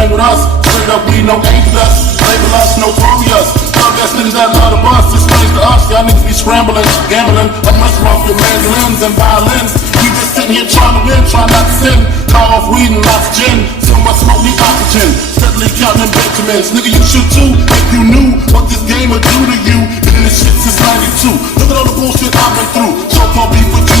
With us, straight up we no angels, label us notorious. Thug ass niggas that love the bus, it's strange to us. Y'all niggas be scrambling, gambling, a much off your mandolins and violins. We just sitting here trying to win, trying not to sin. Call off weed and lots of gin, so much smoke need oxygen. Steadily counting Benjamins, nigga you should too. If you knew what this game would do to you, been in this shit since '92. Look at all the bullshit I've been through. So called beef with you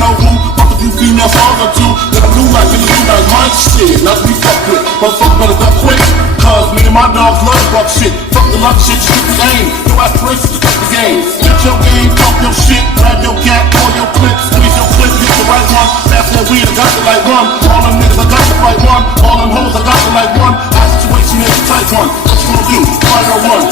know who. Fuck a few female songs or two. Then I'm new like niggas do like my shit. Not to be fucked with, motherfucker better duck quick. Cause me and my dogs love buck shit. Fuck the luck shit, shoot the aim. No aspirations to cut the game. Get your game, talk your shit, grab your cat, pull your clip, squeeze your clip, hit the right one. Pass that weed, I got to like one. All them niggas, I got to fight one. All them hoes, I got to like one. Our situation is a tight one. What you gonna do? Fight or run?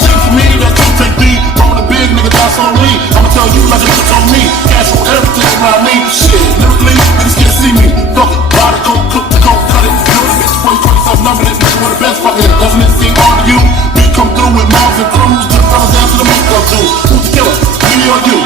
Seems to me that you take B. Roll the big nigga, that's on me. I'ma tell you like it's on me. Cash for everything around me. Shit, lyrically, niggas can't see me. Fuck it, buy the coke, cook the coke, cut it. Know the bitch, boy, you call yourself numbered it. Nigga, we're the best fucking. Doesn't it seem on you? We come through with moms and crews. Just fellas down to the meat club too. Who's the killer? Me or you?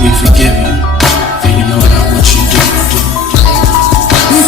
We forgive you, and you know not what you do.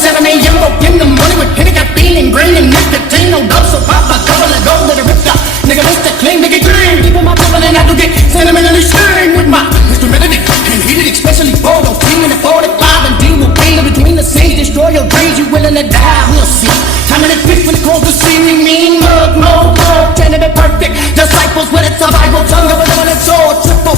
7 a.m. go in the morning with Henny, got bean and green and nicotine. No dose, so pop a couple of gold that are ripped up. Nigga, Mr. Clean, nigga, green. Keep on my trouble and I do get sentimentally stirring with my Mr. Melody. And heated, especially for those team in the 45 and deal with pain in between the scenes. Destroy your dreams, you willing to die, we'll see. Time in the pitch when it calls to see me mean mug, no mug. Trying to be perfect, disciples with a survival tongue of a double and sword. Triple,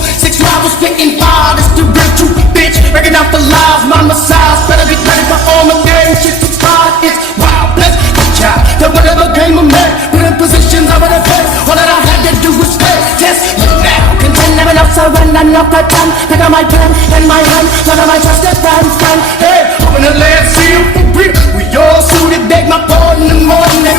6 rivals, spitting fire. This the real true bitch, breaking out the lies, my massage. Better get ready for all my game, shit to start. It's wild, bless the child. That whatever game I'm in, put in positions I would have been. All that I had to do was stay, test me now. Contend never enough, surrender, enough time. Pick up my pen and my hand, none of my trusted friends.